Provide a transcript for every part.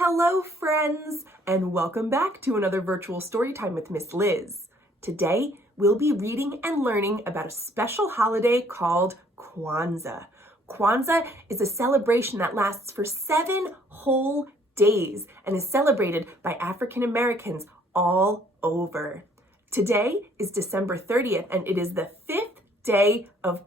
Hello friends, and welcome back to another virtual story time with Miss Liz. Today, we'll be reading and learning about a special holiday called Kwanzaa. Kwanzaa is a celebration that lasts for 7 whole days and is celebrated by African Americans all over. Today is December 30th, and it is the 5th day of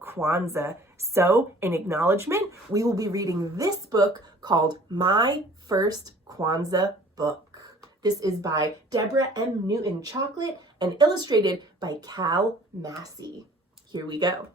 Kwanzaa. So, in acknowledgement, we will be reading this book called My First Kwanzaa Book. This is by Deborah M. Newton Chocolate and illustrated by Cal Massey. Here we go.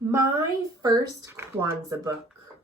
My First Kwanzaa Book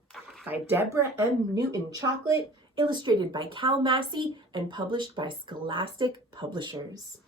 by Deborah M. Newton Chocolate, illustrated by Cal Massey and published by Scholastic Publishers.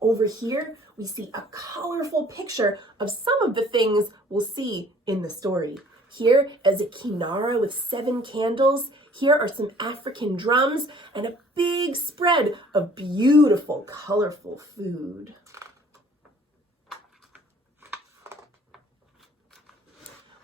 Over here, we see a colorful picture of some of the things we'll see in the story. Here is a kinara with 7 candles. Here are some African drums and a big spread of beautiful, colorful food.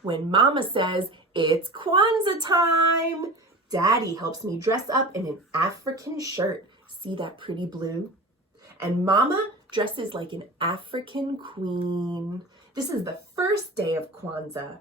When Mama says, "It's Kwanzaa time," Daddy helps me dress up in an African shirt. See that pretty blue? And Mama dresses like an African queen. This is the first day of Kwanzaa.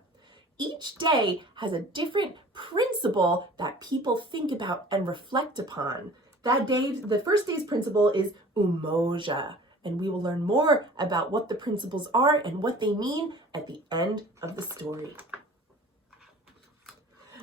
Each day has a different principle that people think about and reflect upon. The first day's principle is umoja, and we will learn more about what the principles are and what they mean at the end of the story.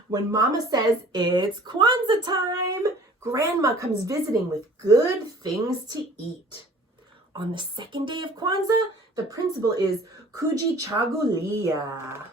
When Mama says, "It's Kwanzaa time," Grandma comes visiting with good things to eat. On the second day of Kwanzaa, the principle is kujichagulia.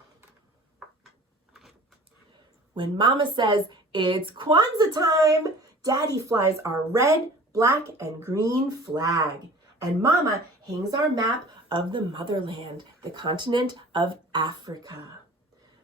When Mama says, "It's Kwanzaa time," Daddy flies our red, black, and green flag. And Mama hangs our map of the motherland, the continent of Africa.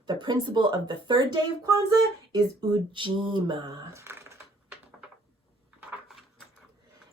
The principle of the third day of Kwanzaa is ujima.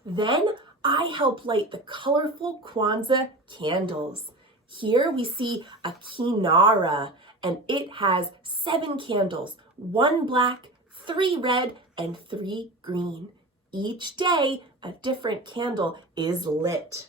Then I help light the colorful Kwanzaa candles. Here we see a kinara, and it has 7 candles, 1 black, 3 red, and 3 green. Each day, a different candle is lit.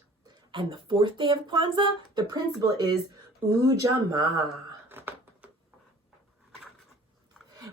And the 4th day of Kwanzaa, the principle is ujamaa.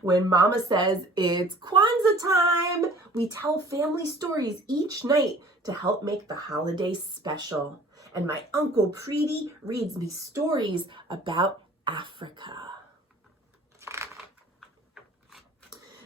When Mama says, "It's Kwanzaa time," we tell family stories each night to help make the holiday special. And my Uncle Preety reads me stories about Africa.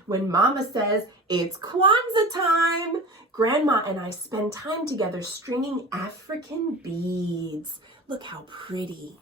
When Mama says, "It's Kwanzaa time," Grandma and I spend time together stringing African beads. Look how pretty.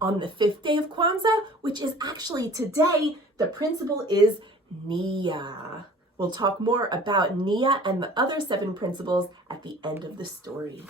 On the 5th day of Kwanzaa, which is actually today, the principle is Nia. We'll talk more about Nia and the other 7 principles at the end of the story.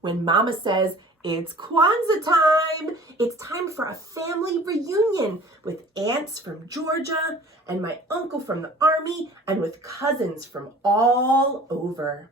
When Mama says, "It's Kwanzaa time," it's time for a family reunion with aunts from Georgia and my uncle from the army and with cousins from all over.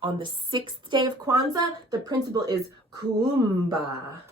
On the 6th day of Kwanzaa, the principle is Kuumba.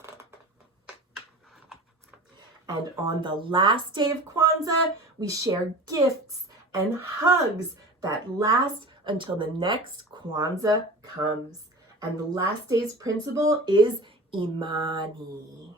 And on the last day of Kwanzaa, we share gifts and hugs that last until the next Kwanzaa comes. And the last day's principle is Imani.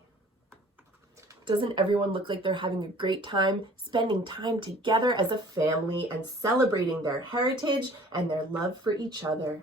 Doesn't everyone look like they're having a great time spending time together as a family and celebrating their heritage and their love for each other?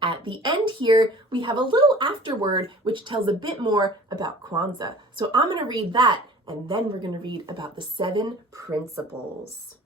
At the end here, we have a little afterword which tells a bit more about Kwanzaa. So I'm going to read that, and then we're going to read about the 7 principles.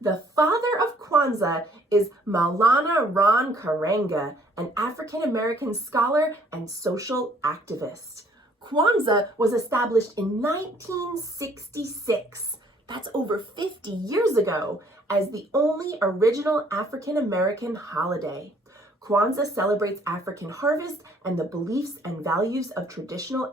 The father of Kwanzaa is Maulana Ron Karenga, an African-American scholar and social activist. Kwanzaa was established in 1966. That's over 50 years ago, as the only original African-American holiday. Kwanzaa celebrates African harvest and the beliefs and values of traditional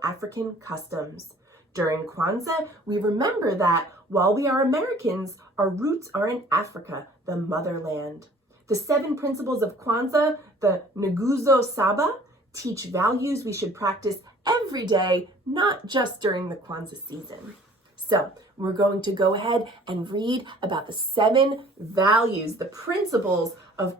African customs. During Kwanzaa, we remember that while we are Americans, our roots are in Africa, the motherland. The 7 principles of Kwanzaa, the Nguzo Saba, teach values we should practice every day, not just during the Kwanzaa season. So we're going to go ahead and read about the 7 values, the principles of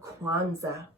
Kwanzaa.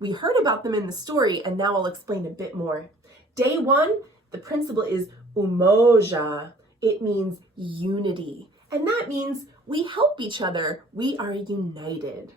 We heard about them in the story, and now I'll explain a bit more. Day 1, the principle is umoja. It means unity, and that means we help each other. We are united.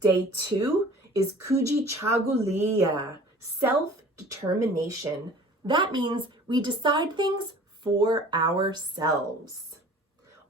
Day 2 is kujichagulia, self-determination. That means we decide things for ourselves.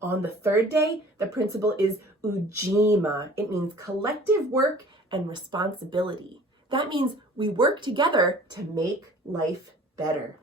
On the 3rd day, the principle is ujima. It means collective work and responsibility. That means we work together to make life better.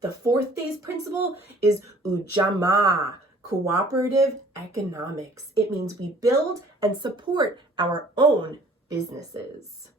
The 4th day's principle is ujamaa, Cooperative Economics. It means we build and support our own businesses.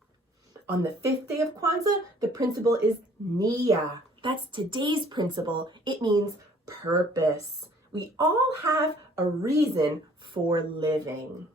On the 5th day of Kwanzaa, the principle is nia. That's today's principle. It means purpose. We all have a reason for living.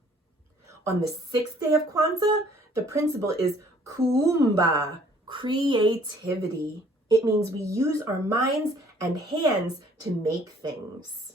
On the 6th day of Kwanzaa, the principle is kuumba, creativity. It means we use our minds and hands to make things.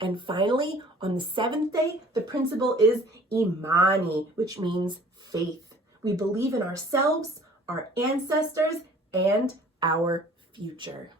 And finally, on the 7th day, the principle is imani, which means faith. We believe in ourselves, our ancestors, and our future.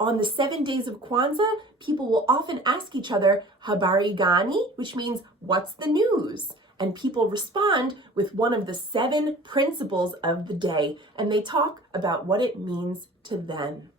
On the 7 days of Kwanzaa, people will often ask each other, habari gani, which means, what's the news? And people respond with one of the 7 principles of the day, and they talk about what it means to them.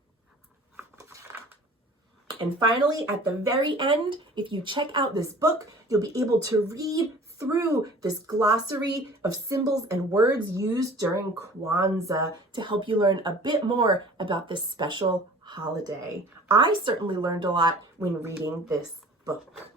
And finally, at the very end, if you check out this book, you'll be able to read through this glossary of symbols and words used during Kwanzaa to help you learn a bit more about this special holiday. I certainly learned a lot when reading this book.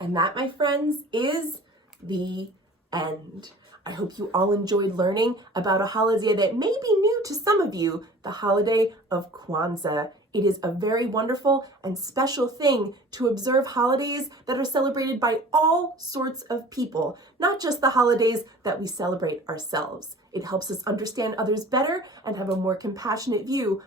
And that, my friends, is the end. I hope you all enjoyed learning about a holiday that may be new to some of you, the holiday of Kwanzaa. It is a very wonderful and special thing to observe holidays that are celebrated by all sorts of people, not just the holidays that we celebrate ourselves. It helps us understand others better and have a more compassionate view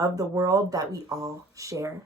of the world that we all share.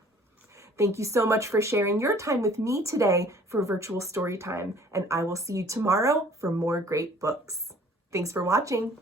Thank you so much for sharing your time with me today for Virtual Storytime, and I will see you tomorrow for more great books. Thanks for watching.